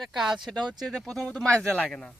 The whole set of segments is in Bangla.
যেটা কাজ সেটা হচ্ছে যে প্রথমত মাজরা লাগে না,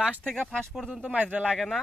লাস্ট থেকে ফার্স্ট পর্যন্ত মাজরা লাগে না।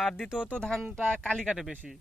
আর দ্বিতীয়ত ধানটা কালি কাটে বেশি।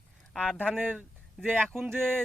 আর ধানের যে এখন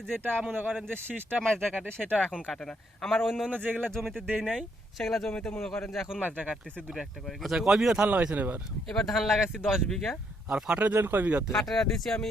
যেটা মনে করেন যে শীষটা মাজরা কাটে সেটাও এখন কাটে না। আমার অন্য অন্য যেগুলা জমিতে দেই নাই সেগুলা জমিতে মনে করেন যে এখন মাজরা কাটতেছে দুটো একটা করে। আচ্ছা, কয় বিঘা ধান লাগাইছেন এবার? এবার ধান লাগাইছি 10 বিঘা। আর ফাটারা দিলেন কয় বিঘাতে? ফাটারা দিছি আমি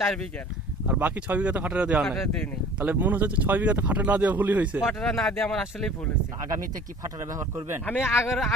4 বিঘা। আর বাকি 6 বিঘাতে ফাটারা দেওয়া নাই? ফাটারা দেই নাই। তাহলে মনে হচ্ছে 6 বিঘাতে ফাটারা না দেওয়া ভুলই হয়েছে। ফাটারা না দিয়ে আমার আসলেই ভুল হয়েছে। আগামীতে কি ফাটারা ব্যবহার করবেন? আমি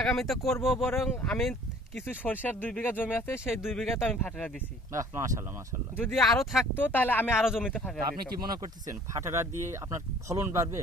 আগামীতে করব, বরং আমি কিছু সরিষার 2 বিঘা জমি আছে, সেই 2 বিঘাতে আমি ফাটারা দিছি। বাহ, মাশাআল্লাহ মাশাআল্লাহ। যদি আরো থাকতো তাহলে আমি আরো জমিতে ফাটারা আপনি দিতাম। কি মনে করতেছেন ফাটারা দিয়ে আপনার ফলন বাড়বে?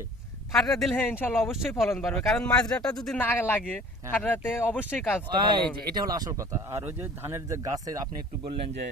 ফাটারা দিলে হ্যাঁ ইনশাআল্লাহ অবশ্যই ফলন বাড়বে, কারণ মাজরাটা যদি না লাগে ফাটারাতে অবশ্যই কাজটা ভালো এই যে হবে। এটা হলো আসল কথা। আর ওই যে ধানের যে গাছের আপনি একটু বললেন যে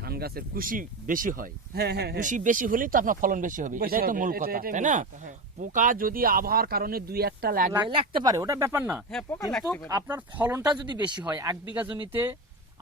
ধান গাছের কুশি বেশি হয়, হ্যাঁ হ্যাঁ কুশি বেশি হলেই তো আপনার ফলন বেশি হবে, বেশি এটাই তো হবে, মূল এটাই কথা, মূল তাই না? কথা, হ্যাঁ। পোকা যদি আবহাওয়ার কারণে 2-1টা লাগতে পারে, ওটা ব্যাপার না, হ্যাঁ, পোকা কিন্তু লাগতে পারে। আপনার ফলনটা যদি বেশি হয়, 1 বিঘা জমিতে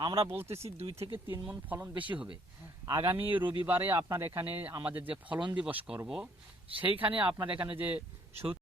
আমরা বলতেছি 2 থেকে 3 মণ ফলন বেশি হবে। আগামী রবিবারে আপনার এখানে আমাদের যে ফলন দিবস করব, সেইখানে আপনার এখানে যে